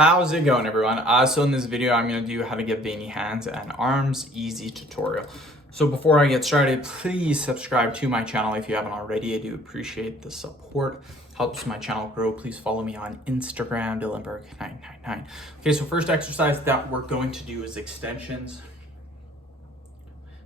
How's it going, everyone? So in this video, I'm going to do how to get veiny hands and arms easy tutorial. So before I get started, please subscribe to my channel if you haven't already. I do appreciate the support. Helps my channel grow. Please follow me on Instagram, Dylanberg999. Okay, so first exercise that we're going to do is extensions.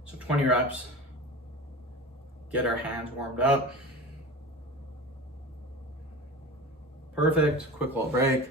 So 20 reps. Get our hands warmed up. Perfect. Quick little break.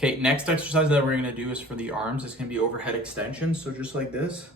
Okay, next exercise that we're gonna do is for the arms. It's gonna be overhead extensions. So just like this.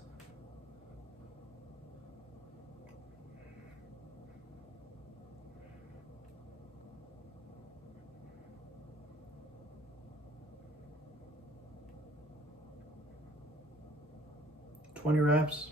"20 reps.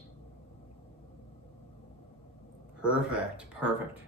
Perfect, perfect.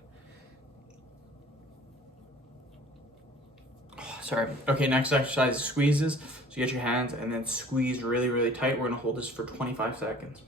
Sorry. Okay, next exercise is squeezes. So you get your hands and then squeeze really, really tight. We're gonna hold this for 25 seconds.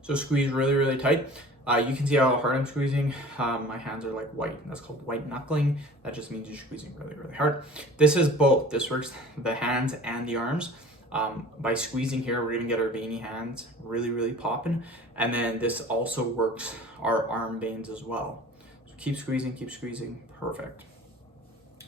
So squeeze really, really tight. You can see how hard I'm squeezing. My hands are like white. That's called white knuckling. That just means you're squeezing really, really hard. This is both. This works the hands and the arms. By squeezing here, we're gonna get our veiny hands really, really popping. And then this also works our arm veins as well. So keep squeezing. Perfect.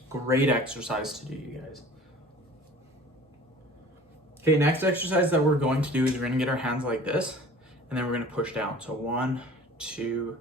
Great exercise to do, you guys. Okay, next exercise that we're going to do is we're gonna get our hands like this, and then we're gonna push down. So 1, 2,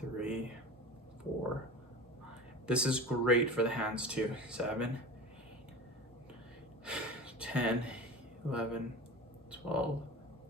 3, 4. This is great for the hands too. 7, 10, 11, 12,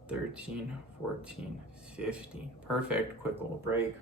13, 14, 15. Perfect. Quick little break.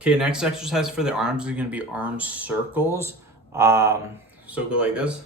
Okay, next exercise for the arms is going to be arm circles. So go like this.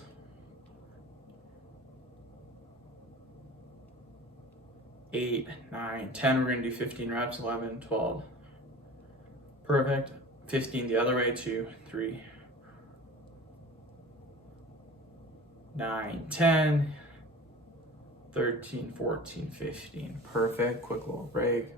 Eight, 9, 10. We're going to do 15 reps. 11, 12. Perfect. 15 the other way. 2, 3, 9, 10, 13, 14, 15. Perfect. Quick little break.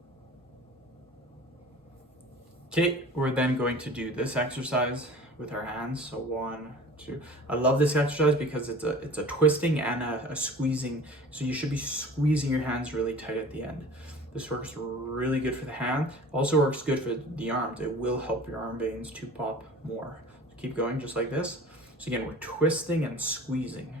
Okay, we're then going to do this exercise with our hands. So 1, 2. I love this exercise because it's a twisting and a squeezing. So you should be squeezing your hands really tight at the end. This works really good for the hand. Also works good for the arms. It will help your arm veins to pop more. So keep going just like this. So again, we're twisting and squeezing.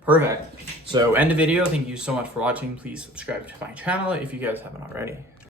Perfect. So end the video. Thank you so much for watching. Please subscribe to my channel if you guys haven't already.